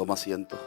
Toma asiento.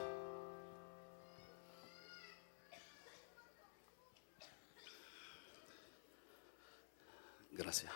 Gracias.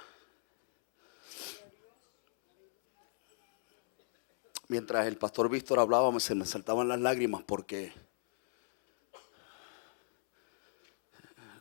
Mientras el pastor Víctor hablaba, se me saltaban las lágrimas porque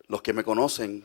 los que me conocen,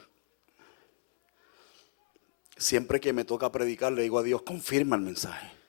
siempre que me toca predicar, le digo a Dios, confirma el mensaje.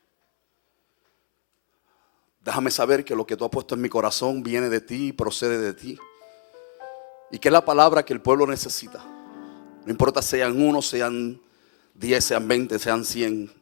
Déjame saber que lo que tú has puesto en mi corazón viene de ti y procede de ti. Y que es la palabra que el pueblo necesita. No importa sean 1, sean 10, sean 20, sean 100.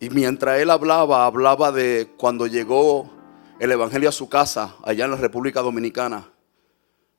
Y mientras él hablaba de cuando llegó el evangelio a su casa, allá en la República Dominicana,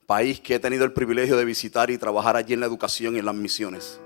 país que he tenido el privilegio de visitar y trabajar allí en la educación y en las misiones.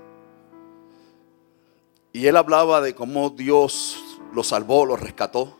Y él hablaba de cómo Dios lo salvó, lo rescató.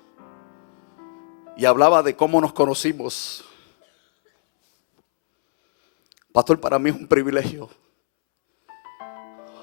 Y hablaba de cómo nos conocimos. Pastor, para mí es un privilegio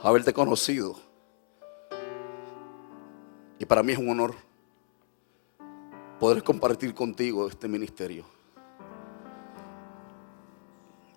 haberte conocido. Y para mí es un honor poder compartir contigo este ministerio.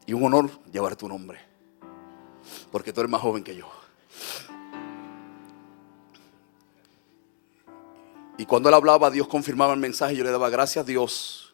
Y un honor llevar tu nombre, porque tú eres más joven que yo. Y cuando él hablaba, Dios confirmaba el mensaje. Yo le daba gracias a Dios,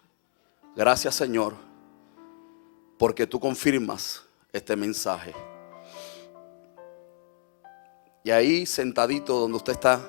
gracias Señor, porque tú confirmas este mensaje. Y ahí sentadito donde usted está,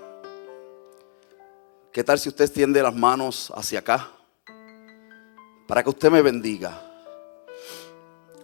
¿qué tal si usted extiende las manos hacia acá? Para que usted me bendiga.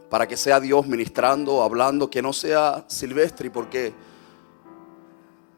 Para que sea Dios ministrando, hablando, que no sea Silvestri, porque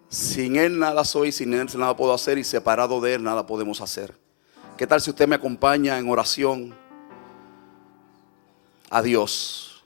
sin Él nada soy, sin Él nada puedo hacer, y separado de Él nada podemos hacer. ¿Qué tal si usted me acompaña en oración a Dios?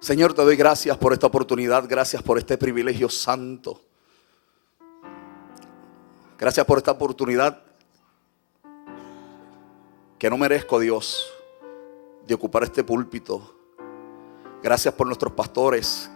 Señor, te doy gracias por esta oportunidad, gracias por este privilegio santo. Gracias por esta oportunidad que no merezco, Dios, de ocupar este púlpito. Gracias por nuestros pastores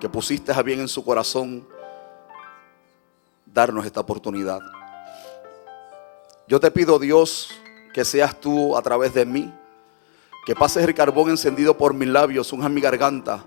que pusiste a bien en su corazón darnos esta oportunidad. Yo te pido, Dios, que seas tú a través de mí, que pases el carbón encendido por mis labios, unja mi garganta,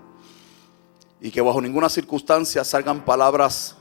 y que bajo ninguna circunstancia salgan palabras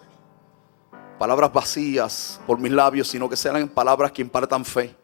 vacías por mis labios, sino que sean palabras que impartan fe,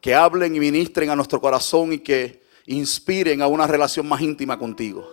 que hablen y ministren a nuestro corazón y que inspiren a una relación más íntima contigo.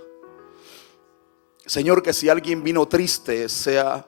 Señor, que si alguien vino triste, sea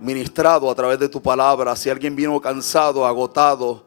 ministrado a través de tu palabra. Si alguien vino cansado, agotado,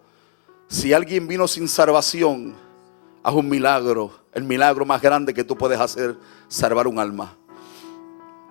si alguien vino sin salvación, haz un milagro, el milagro más grande que tú puedes hacer, salvar un alma.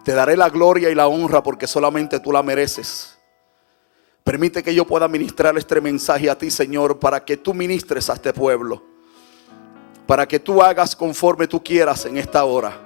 Te daré la gloria y la honra porque solamente tú la mereces. Permite que yo pueda ministrar este mensaje a ti, Señor, para que tú ministres a este pueblo, para que tú hagas conforme tú quieras en esta hora.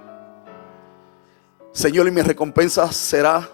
Señor, y mi recompensa será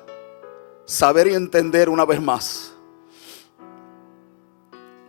saber y entender una vez más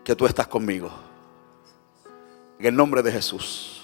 que tú estás conmigo. En el nombre de Jesús.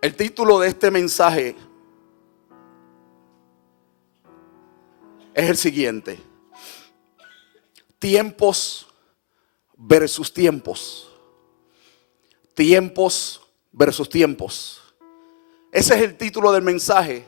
El título de este mensaje es el siguiente: tiempos versus tiempos. Tiempos versus tiempos. Ese es el título del mensaje.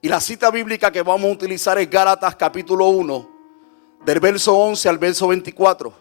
Y la cita bíblica que vamos a utilizar es Gálatas capítulo 1, del verso 11 al verso 24.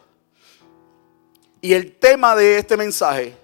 Y el tema de este mensaje,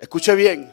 escuche bien,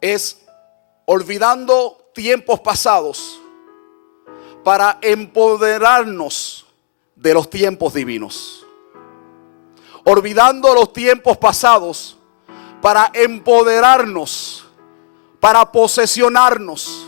es olvidando tiempos pasados para empoderarnos de los tiempos divinos. Olvidando los tiempos pasados para empoderarnos, para posesionarnos,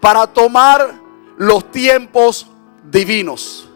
para tomar los tiempos divinos.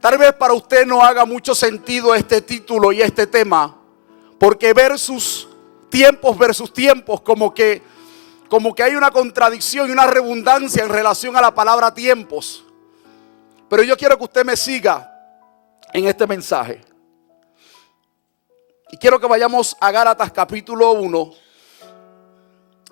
Tal vez para usted no haga mucho sentido este título y este tema, porque tiempos versus tiempos, como que hay una contradicción y una redundancia en relación a la palabra tiempos. Pero yo quiero que usted me siga en este mensaje. Y quiero que vayamos a Gálatas capítulo 1,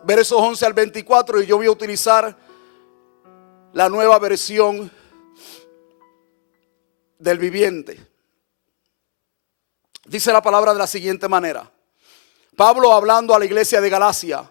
versos 11 al 24. Y yo voy a utilizar la nueva versión del viviente. Dice la palabra de la siguiente manera. Pablo, hablando a la iglesia de Galacia,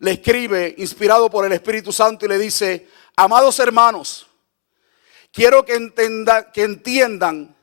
le escribe, inspirado por el Espíritu Santo, y le dice: amados hermanos, quiero que entiendan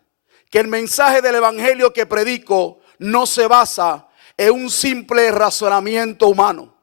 que el mensaje del evangelio que predico no se basa en un simple razonamiento humano.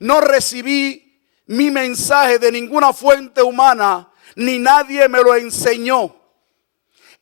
No recibí mi mensaje de ninguna fuente humana, ni nadie me lo enseñó.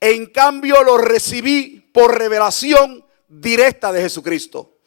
En cambio, lo recibí por revelación directa de Jesucristo.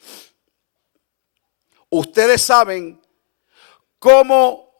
Ustedes saben cómo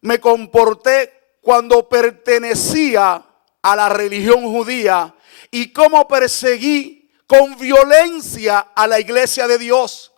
me comporté cuando pertenecía a la religión judía y cómo perseguí con violencia a la iglesia de Dios.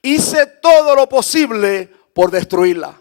Hice todo lo posible por destruirla.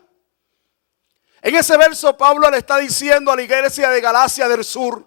En ese verso Pablo le está diciendo a la iglesia de Galacia del Sur: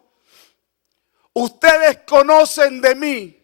ustedes conocen de mí,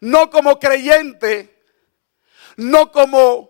no como creyente, no como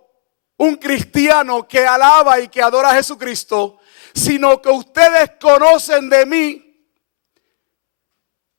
un cristiano que alaba y que adora a Jesucristo, sino que ustedes conocen de mí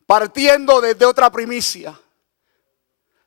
partiendo desde otra primicia,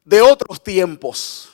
de otros tiempos.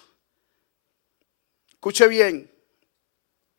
Escuche bien,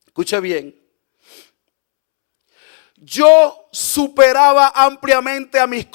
escuche bien. Yo superaba ampliamente a mis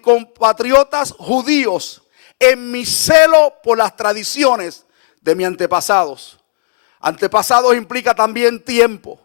compatriotas judíos en mi celo por las tradiciones de mis antepasados. Antepasados implica también tiempo,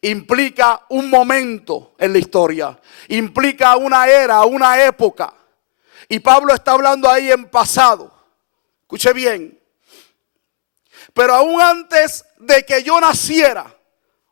implica un momento en la historia, implica una era, una época. Y Pablo está hablando ahí en pasado. Escuche bien. Pero aún antes de que yo naciera,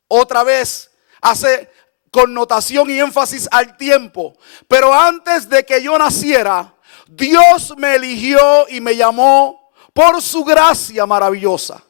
otra vez hace connotación y énfasis al tiempo. Pero antes de que yo naciera, Dios me eligió y me llamó por su gracia maravillosa.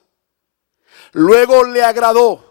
Luego le agradó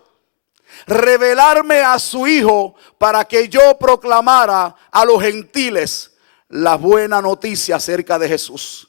revelarme a su Hijo para que yo proclamara a los gentiles la buena noticia acerca de Jesús.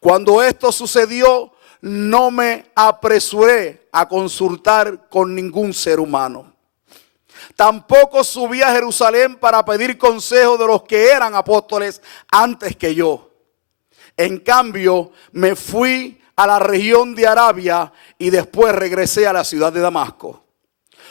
Cuando esto sucedió, no me apresuré a consultar con ningún ser humano. Tampoco subí a Jerusalén para pedir consejo de los que eran apóstoles antes que yo. En cambio, me fui a la región de Arabia y después regresé a la ciudad de Damasco.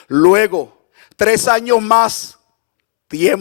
Luego, 3 años más, 3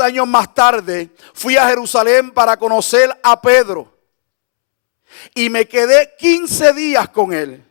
años más tarde, fui a Jerusalén para conocer a Pedro. Y me quedé 15 días con él.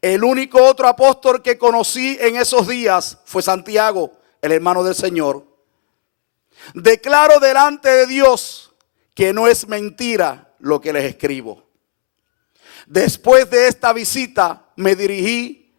El único otro apóstol que conocí en esos días fue Santiago, el hermano del Señor. Declaro delante de Dios que no es mentira lo que les escribo. Después de esta visita me dirigí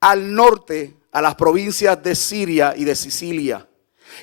al norte, a las provincias de Siria y de Sicilia.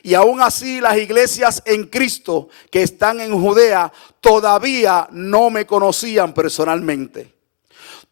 Y aún así las iglesias en Cristo que están en Judea todavía no me conocían personalmente.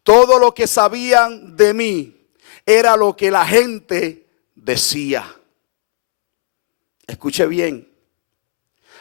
Todo lo que sabían de mí era lo que la gente decía. Escuche bien.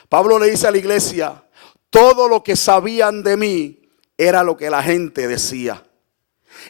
Pablo le dice a la iglesia: todo lo que sabían de mí era lo que la gente decía.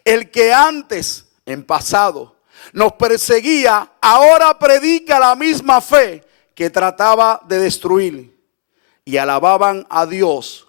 El que antes, en pasado, nos perseguía, ahora predica la misma fe que trataba de destruir. Y alababan a Dios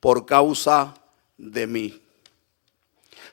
por causa de mí.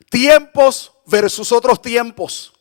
Tiempos versus otros tiempos.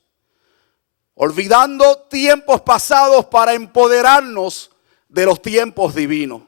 Olvidando tiempos pasados para empoderarnos de los tiempos divinos.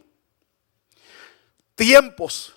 Tiempos.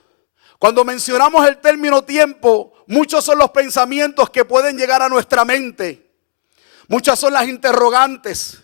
Cuando mencionamos el término tiempo, muchos son los pensamientos que pueden llegar a nuestra mente. Muchas son las interrogantes,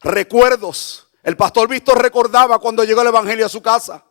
recuerdos. El pastor Víctor recordaba cuando llegó el evangelio a su casa.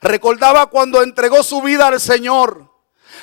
Recordaba cuando entregó su vida al Señor.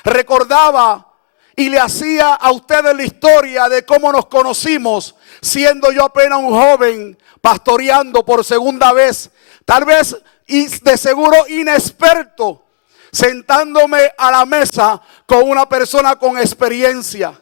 Recordaba y le hacía a ustedes la historia de cómo nos conocimos, siendo yo apenas un joven pastoreando por segunda vez. Tal vez y de seguro inexperto, sentándome a la mesa con una persona con experiencia.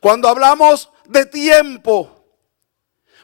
Cuando hablamos de tiempo,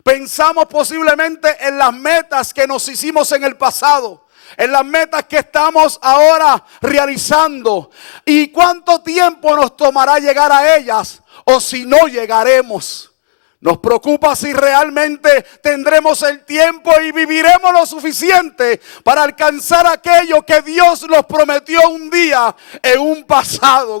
pensamos posiblemente en las metas que nos hicimos en el pasado. en las metas que estamos ahora realizando y cuánto tiempo nos tomará llegar a ellas o si no llegaremos. Nos preocupa si realmente tendremos el tiempo y viviremos lo suficiente para alcanzar aquello que Dios nos prometió un día en un pasado.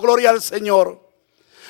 Gloria al Señor.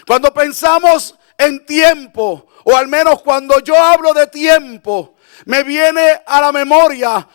Cuando pensamos en tiempo, o al menos cuando yo hablo de tiempo, me viene a la memoria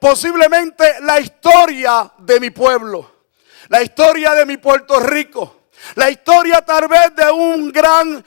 posiblemente la historia de mi pueblo, la historia de mi Puerto Rico, la historia tal vez de un gran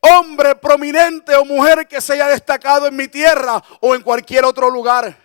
hombre prominente o mujer que se haya destacado en mi tierra o en cualquier otro lugar.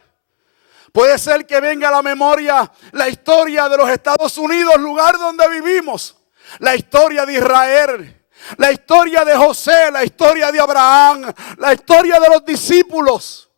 Puede ser que venga a la memoria la historia de los Estados Unidos, lugar donde vivimos, la historia de Israel, la historia de José, la historia de Abraham, la historia de los discípulos.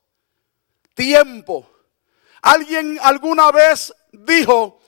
Tiempo. Alguien alguna vez dijo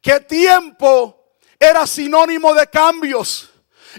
que tiempo era sinónimo de cambios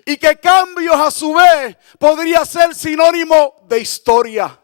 y que cambios a su vez podría ser sinónimo de historia.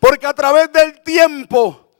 Porque a través del tiempo,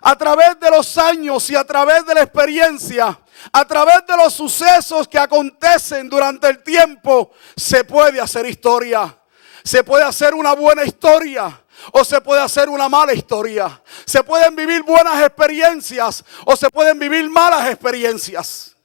a través de los años y a través de la experiencia, a través de los sucesos que acontecen durante el tiempo, se puede hacer historia. Se puede hacer una buena historia o se puede hacer una mala historia. Se pueden vivir buenas experiencias o se pueden vivir malas experiencias.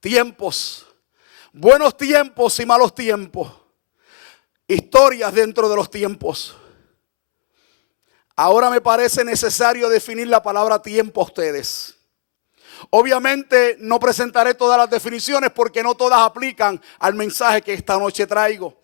Tiempos. Buenos tiempos y malos tiempos. Historias dentro de los tiempos. Ahora me parece necesario definir la palabra tiempo a ustedes. Obviamente no presentaré todas las definiciones porque no todas aplican al mensaje que esta noche traigo.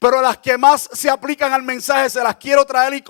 Pero las que más se aplican al mensaje se las quiero traer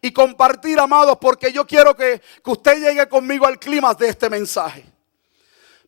y compartir, amados, porque yo quiero que usted llegue conmigo al clímax de este mensaje.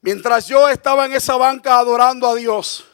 Mientras yo estaba en esa banca adorando a Dios,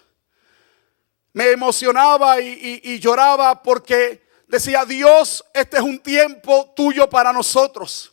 me emocionaba y lloraba porque decía: Dios, este es un tiempo tuyo para nosotros.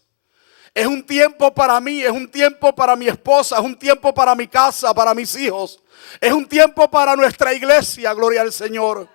Es un tiempo para mí, es un tiempo para mi esposa, es un tiempo para mi casa, para mis hijos. Es un tiempo para nuestra iglesia, gloria al Señor.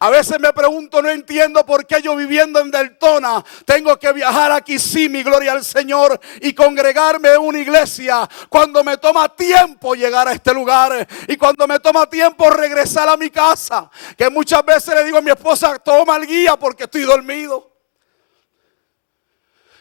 A veces me pregunto, no entiendo por qué yo viviendo en Deltona tengo que viajar a Kissimmee, gloria al Señor, y congregarme en una iglesia cuando me toma tiempo llegar a este lugar y cuando me toma tiempo regresar a mi casa, que muchas veces le digo a mi esposa: toma el guía porque estoy dormido.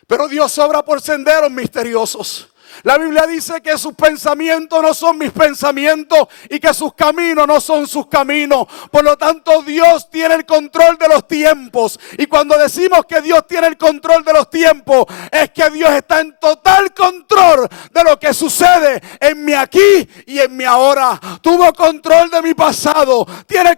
Pero Dios obra por senderos misteriosos. La Biblia dice que sus pensamientos no son mis pensamientos y que sus caminos no son sus caminos. Por lo tanto, Dios tiene el control de los tiempos. Y cuando decimos que Dios tiene el control de los tiempos, es que Dios está en total control de lo que sucede en mi aquí y en mi ahora. Tuvo control de mi pasado, tiene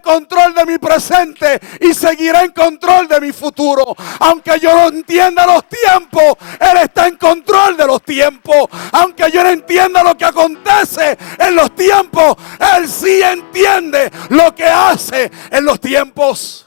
control de mi presente y seguirá en control de mi futuro. Aunque yo no entienda los tiempos, Él está en control de los tiempos. Aunque yo no entienda lo que acontece en los tiempos, Él sí entiende lo que hace en los tiempos.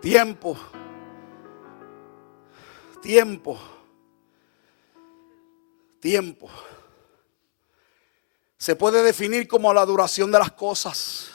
Tiempo. Tiempo. Tiempo. Se puede definir como la duración de las cosas.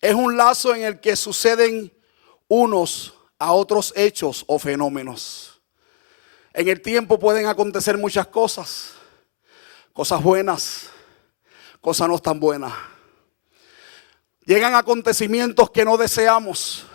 Es un lazo en el que suceden unos a otros hechos o fenómenos. En el tiempo pueden acontecer muchas cosas. Cosas buenas, cosas no tan buenas. Llegan acontecimientos que no deseamos.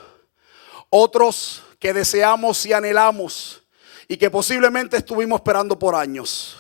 Otros que deseamos y anhelamos y que posiblemente estuvimos esperando por años.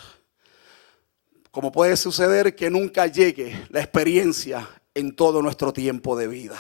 Como puede suceder que nunca llegue la experiencia en todo nuestro tiempo de vida.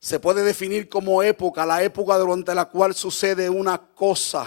Se puede definir como época, la época durante la cual sucede una cosa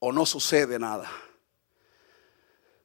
o no sucede nada.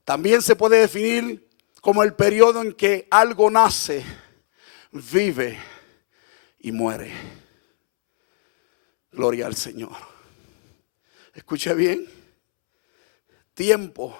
También se puede definir como el periodo en que algo nace, vive y muere. Gloria al Señor. Escuche bien. Tiempo,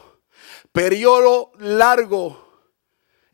periodo largo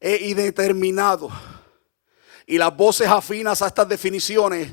e indeterminado. Y las voces afinas a estas definiciones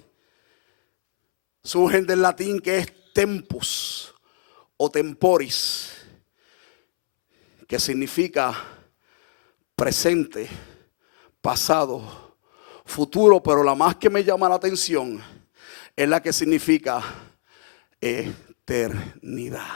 surgen del latín que es tempus o temporis, que significa presente, pasado futuro, pero la más que me llama la atención es la que significa eternidad.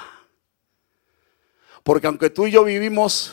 Porque aunque tú y yo vivimos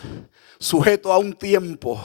sujetos a un tiempo,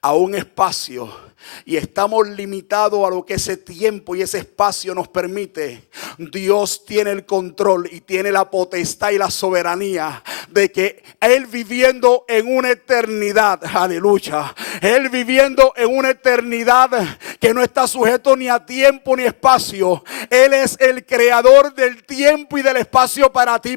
a un espacio, y estamos limitados a lo que ese tiempo y ese espacio nos permite, Dios tiene el control y tiene la potestad y la soberanía de que Él viviendo en una eternidad, aleluya, Él viviendo en una eternidad que no está sujeto ni a tiempo ni espacio, Él es el creador del tiempo y del espacio para ti y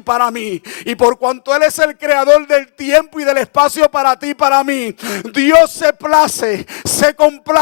para mí. Y por cuanto Él es el creador del tiempo y del espacio para ti y para mí, Dios se place, se complace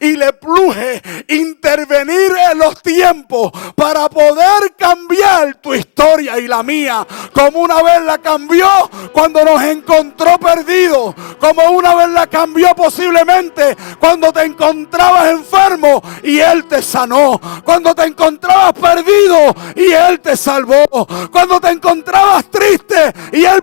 y le pluje intervenir en los tiempos para poder cambiar tu historia y la mía, como una vez la cambió cuando nos encontró perdidos, como una vez la cambió posiblemente cuando te encontrabas enfermo y Él te sanó, cuando te encontrabas perdido y Él te salvó, cuando te encontrabas triste y Él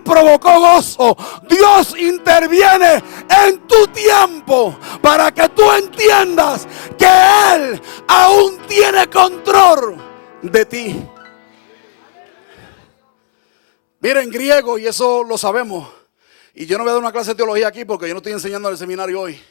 provocó gozo. Dios interviene en tu tiempo para que tú entiendas que Él aún tiene control de ti. Miren, griego, y eso lo sabemos, y yo no voy a dar una clase de teología aquí porque yo no estoy enseñando en el seminario hoy,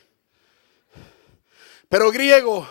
pero griego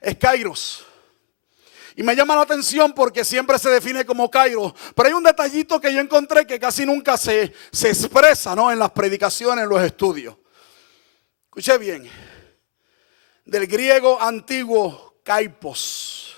es kairos. Y me llama la atención porque siempre se define como kairos. Pero hay un detallito que yo encontré que casi nunca se expresa, ¿no?, en las predicaciones, en los estudios. Escuche bien. Del griego antiguo kairos.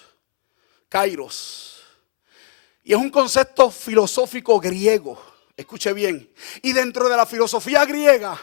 Y es un concepto filosófico griego. Escuche bien. Y dentro de la filosofía griega,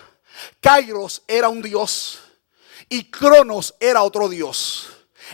kairos era un dios y Cronos era otro dios.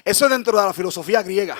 Eso es dentro de la filosofía griega.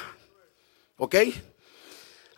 ¿Ok?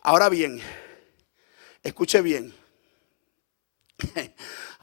Ahora bien, escuche bien.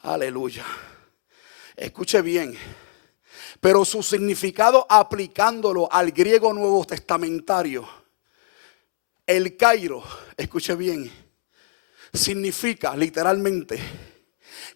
Aleluya. Escuche bien. Pero su significado aplicándolo al griego nuevo testamentario, el Kairos, escuche bien, significa literalmente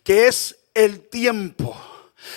que es el tiempo,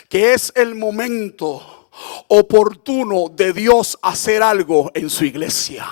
que es el momento oportuno de Dios hacer algo en su iglesia.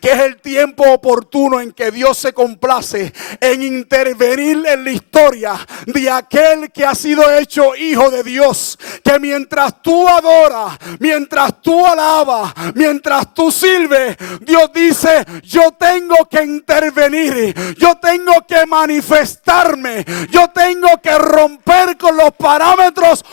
Que es el tiempo oportuno en que Dios se complace en intervenir en la historia de aquel que ha sido hecho hijo de Dios. Que mientras tú adoras, mientras tú alabas, mientras tú sirves, Dios dice: yo tengo que intervenir, yo tengo que manifestarme, yo tengo que romper con los parámetros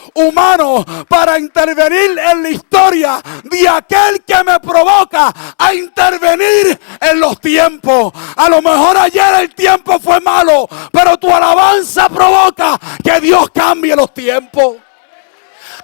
humanos para intervenir en la historia de aquel que me provoca a intervenir en los tiempos. A lo mejor ayer el tiempo fue malo, pero tu alabanza provoca que Dios cambie los tiempos.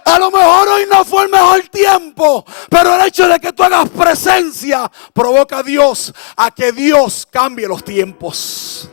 A lo mejor hoy no fue el mejor tiempo, pero el hecho de que tú hagas presencia provoca a Dios a que Dios cambie los tiempos.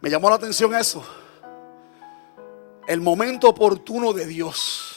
Me llamó la atención eso. El momento oportuno de Dios.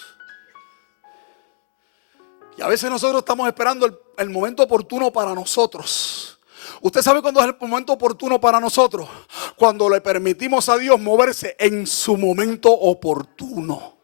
Y a veces nosotros estamos esperando el momento oportuno para nosotros. ¿Usted sabe cuándo es el momento oportuno para nosotros? Cuando le permitimos a Dios moverse en su momento oportuno.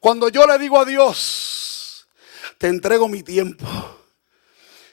Cuando yo le digo a Dios: te entrego mi tiempo.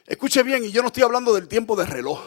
Escuche bien, y yo no estoy hablando del tiempo de reloj.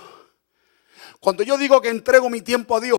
Cuando yo digo que entrego mi tiempo a Dios,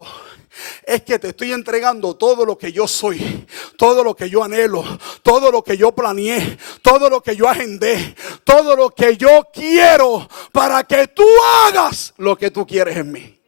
es que te estoy entregando todo lo que yo soy, todo lo que yo anhelo, todo lo que yo planeé, todo lo que yo agendé, todo lo que yo quiero para que tú hagas lo que tú quieres en mí.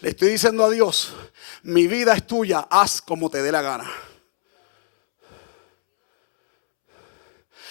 Le estoy diciendo a Dios: mi vida es tuya, haz como te dé la gana.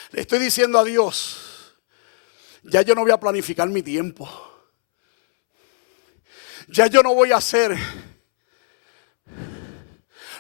Le estoy diciendo a Dios: ya yo no voy a planificar mi tiempo. Ya yo no voy a hacer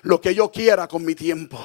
lo que yo quiera con mi tiempo.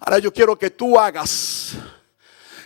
Ahora yo quiero que tú hagas,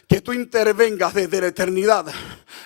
que tú intervengas desde la eternidad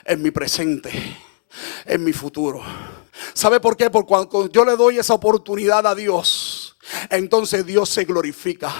en mi presente, en mi futuro. ¿Sabe por qué? Porque cuando yo le doy esa oportunidad a Dios, entonces Dios se glorifica.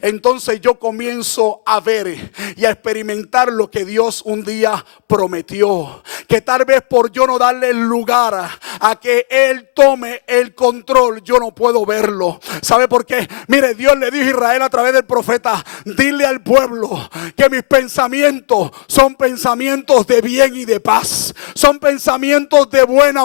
Entonces yo comienzo a ver y a experimentar lo que Dios un día prometió. Que tal vez por yo no darle el lugar a que Él tome el control, yo no puedo verlo. ¿Sabe por qué? Mire, Dios le dijo a Israel a través del profeta: dile al pueblo que mis pensamientos son pensamientos de bien y de paz. Son pensamientos de buena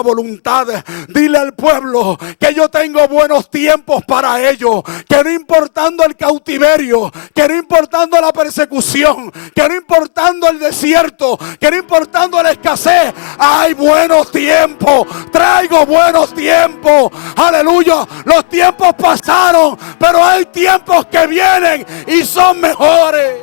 voluntad. Dile al pueblo que yo tengo buenos tiempos para ellos. Que no importando el cautiverio, que no importando la persecución, que no importando el desierto, que no importando la escasez, hay buenos tiempos. Traigo buenos tiempos. Aleluya. Los tiempos pasaron, pero hay tiempos que vienen y son mejores.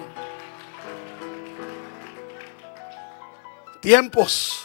Tiempos.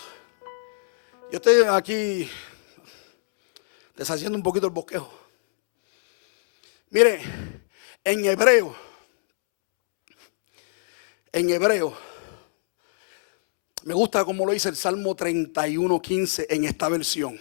Yo estoy aquí deshaciendo un poquito el bosquejo. Mire, en hebreo, me gusta como lo dice el Salmo 31:15 en esta versión.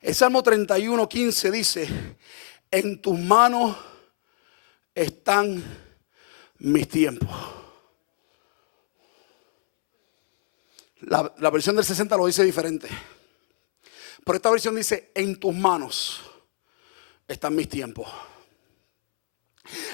El Salmo 31:15 dice: en tus manos están mis tiempos. La versión del 60 lo dice diferente. Pero esta versión dice: en tus manos están mis tiempos.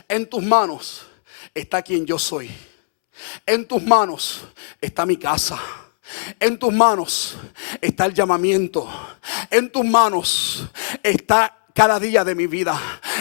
En tus manos está quien yo soy. En tus manos está mi casa. En tus manos está el llamamiento. En tus manos está cada día de mi vida.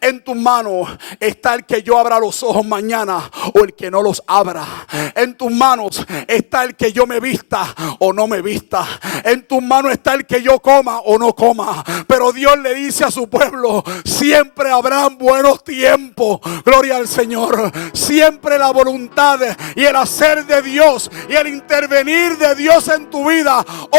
En tus manos está el que yo abra los ojos mañana o el que no los abra. En tus manos está el que yo me vista o no me vista. En tus manos está el que yo coma o no coma. Pero Dios le dice a su pueblo: siempre habrán buenos tiempos. Gloria al Señor. Siempre la voluntad y el hacer de Dios y el intervenir de Dios en tu vida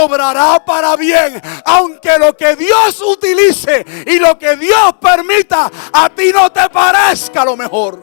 obrará para bien. Aunque lo que Dios utilice y lo que Dios permita a ti no te parezca lo mejor.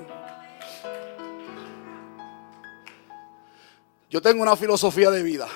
Yo tengo una filosofía de vida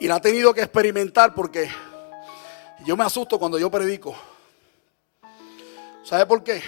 y la he tenido que experimentar porque yo me asusto cuando yo predico. ¿Sabe por qué?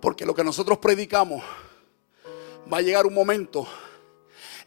Porque lo que nosotros predicamos va a llegar un momento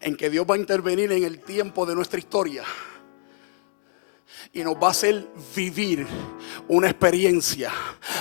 en que Dios va a intervenir en el tiempo de nuestra historia y nos va a hacer vivir una experiencia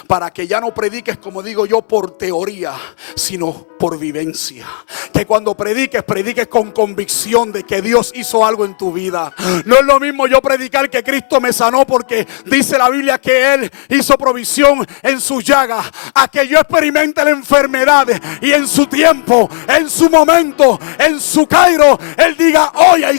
para que ya no prediques, como digo yo, por teoría, sino por vivencia. Que cuando prediques con convicción de que Dios hizo algo en tu vida. No es lo mismo yo predicar que Cristo me sanó porque dice la Biblia que Él hizo provisión en sus llagas, a que yo experimente la enfermedad y en su tiempo, en su momento, en su cairo, Él diga: hoy hay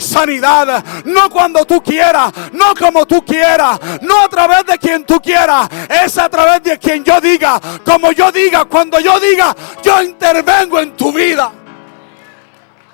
sanidad. No cuando tú quieras, no como tú quieras, no a través de quien tú quieras, es a través de quien yo diga, como yo diga, cuando yo diga. Yo intervengo en tu vida.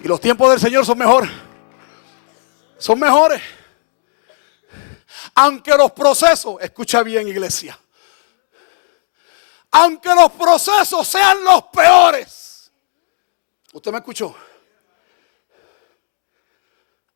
Y los tiempos del Señor son mejores. Son mejores. Aunque los procesos, escucha bien, iglesia, aunque los procesos sean los peores. ¿Usted me escuchó?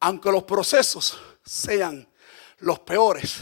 Aunque los procesos sean los peores,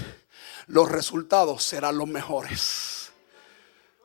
los resultados serán los mejores.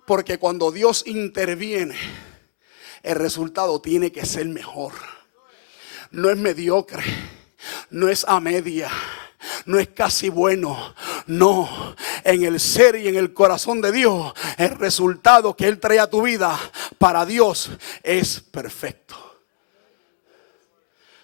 Porque cuando Dios interviene, el resultado tiene que ser mejor. No es mediocre, no es a media, no es casi bueno. No, en el ser y en el corazón de Dios, el resultado que Él trae a tu vida para Dios es perfecto.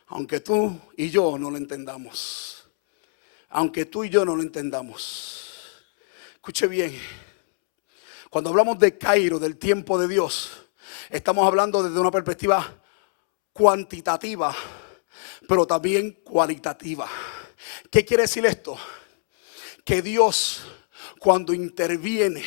Aunque tú y yo no lo entendamos. Aunque tú y yo no lo entendamos. Escuche bien. Cuando hablamos de Cairo, del tiempo de Dios, estamos hablando desde una perspectiva cuantitativa, pero también cualitativa. ¿Qué quiere decir esto? Que Dios, cuando interviene,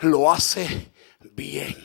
lo hace bien.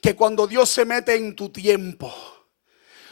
Que cuando Dios se mete en tu tiempo,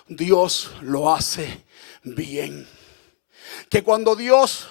Dios lo hace bien. Que cuando Dios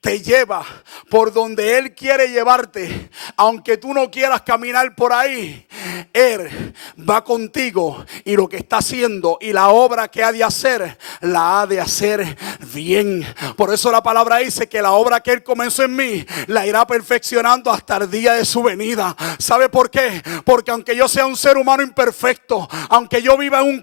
te lleva por donde Él quiere llevarte, aunque tú no quieras caminar por ahí, Él va contigo y lo que está haciendo y la obra que ha de hacer, la ha de hacer bien. Por eso la palabra dice que la obra que Él comenzó en mí, la irá perfeccionando hasta el día de su venida. ¿Sabe por qué? Porque aunque yo sea un ser humano imperfecto, aunque yo viva en un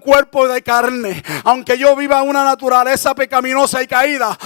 cuerpo de carne, aunque yo viva en una naturaleza pecaminosa y caída,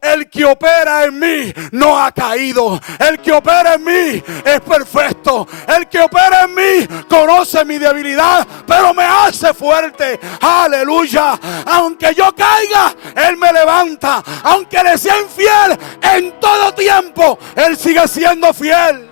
el que opera en mí no ha caído. El que opera en mí es perfecto. El que opera en mí conoce mi debilidad, pero me hace fuerte. Aleluya. Aunque yo caiga, Él me levanta. Aunque le sea infiel en todo tiempo, Él sigue siendo fiel.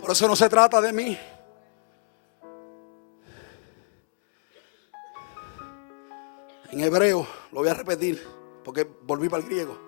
Por eso no se trata de mí. En hebreo, lo voy a repetir porque volví para el griego.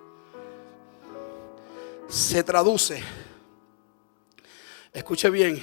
Se traduce, escuche bien,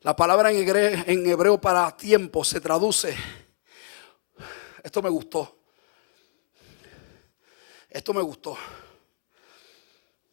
la palabra en hebreo para tiempo se traduce. Esto me gustó.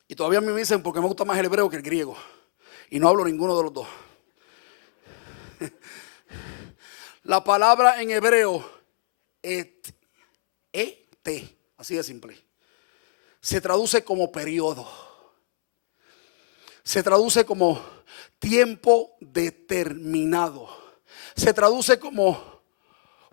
Y todavía me dicen porque me gusta más el hebreo que el griego. Y no hablo ninguno de los dos. La palabra en hebreo, así de simple, se traduce como periodo. Se traduce como tiempo determinado. Se traduce como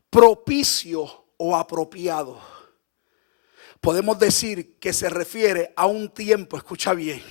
propicio o apropiado. Podemos decir que se refiere a un tiempo, escucha bien.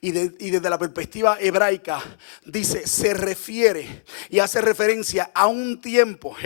Y desde la perspectiva hebraica dice, se refiere y hace referencia a un tiempo,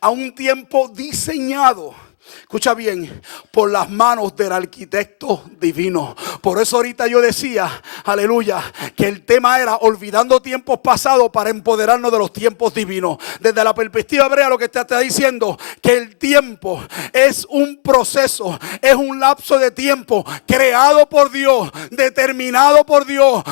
a un tiempo diseñado, escucha bien, por las manos del arquitecto divino. Por eso ahorita yo decía, aleluya, que el tema era olvidando tiempos pasados para empoderarnos de los tiempos divinos. Desde la perspectiva hebrea lo que te está diciendo, que el tiempo es un proceso, es un lapso de tiempo creado por Dios, determinado por Dios,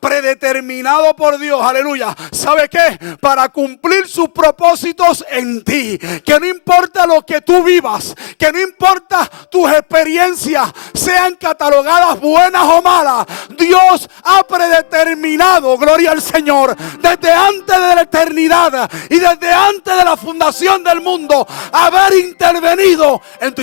predeterminado por Dios, aleluya. ¿Sabe qué? Para cumplir sus propósitos en ti. Que no importa lo que tú vivas, que no importa tus experiencias sean catalogadas buenas o malas, Dios ha predeterminado, gloria al Señor, desde antes de la eternidad y desde antes de la fundación del mundo, haber intervenido en tu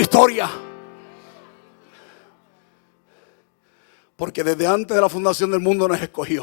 historia. Porque desde antes de la fundación del mundo nos escogió.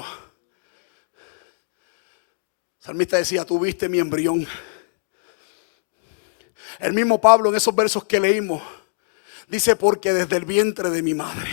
El salmista decía, tú viste mi embrión. El mismo Pablo en esos versos que leímos dice, porque desde el vientre de mi madre.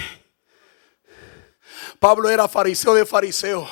Pablo era fariseo de fariseos.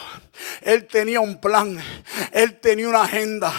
Él tenía un plan, él tenía una agenda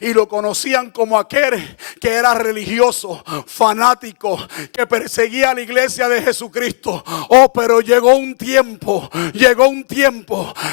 y lo conocían como aquel que era religioso, fanático, que perseguía a la iglesia de Jesucristo. Pero llegó un tiempo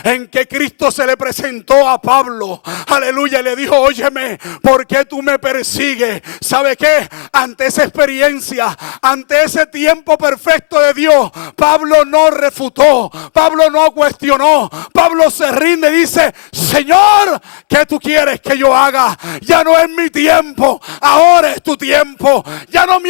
en que Cristo se le presentó a Pablo, aleluya, y le dijo, óyeme, ¿por qué tú me persigues? ¿Sabe qué? Ante esa experiencia, ante ese tiempo perfecto de Dios, Pablo no refutó, Pablo no cuestionó, Pablo se rinde y dice, Señor, ¿qué tú quieres que yo haga? Ya no es mi tiempo, ahora es tu tiempo. Ya no es mi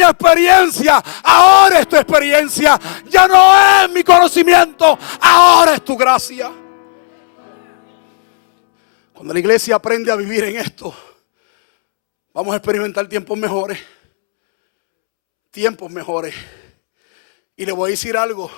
experiencia, ahora es tu experiencia. Ya no es mi conocimiento, ahora es tu gracia. Cuando la iglesia aprende a vivir en esto, vamos a experimentar tiempos mejores. Tiempos mejores. Y le voy a decir algo,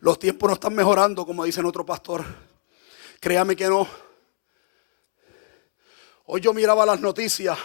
los tiempos no están mejorando, como dice otro pastor. Créame que no. Hoy yo miraba las noticias.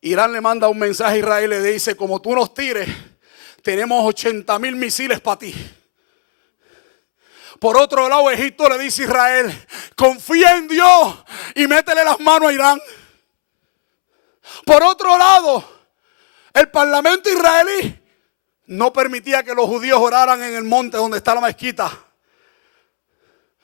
Irán le manda un mensaje a Israel y le dice, como tú nos tires, tenemos 80,000 misiles para ti. Por otro lado, Egipto le dice a Israel, confía en Dios y métele las manos a Irán. Por otro lado, el parlamento israelí no permitía que los judíos oraran en el monte donde está la mezquita.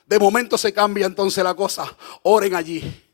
De momento se cambia entonces la cosa. Oren allí.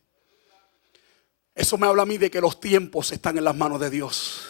Eso me habla a mí de que los tiempos están en las manos de Dios.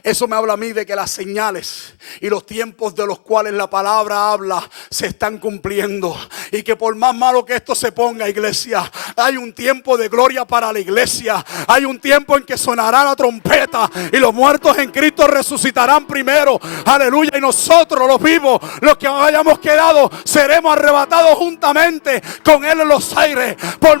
Eso me habla a mí de que las señales y los tiempos de los cuales la palabra habla se están cumpliendo. Y que por más malo que esto se ponga, iglesia, Hay un tiempo de gloria para la iglesia. Hay un tiempo en que sonará la trompeta y los muertos en Cristo resucitarán primero. Aleluya. Y nosotros los vivos, los que hayamos quedado, seremos arrebatados juntamente con Él en los aires. Por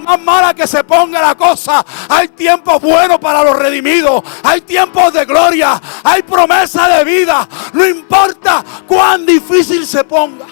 más mala que se ponga la cosa, hay tiempos buenos para los redimidos. Hay tiempos de gloria. Hay promesa de vida. No importa cuán difícil se ponga.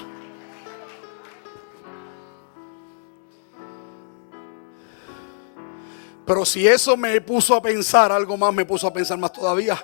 Pero si eso me puso a pensar, algo más me puso a pensar más todavía.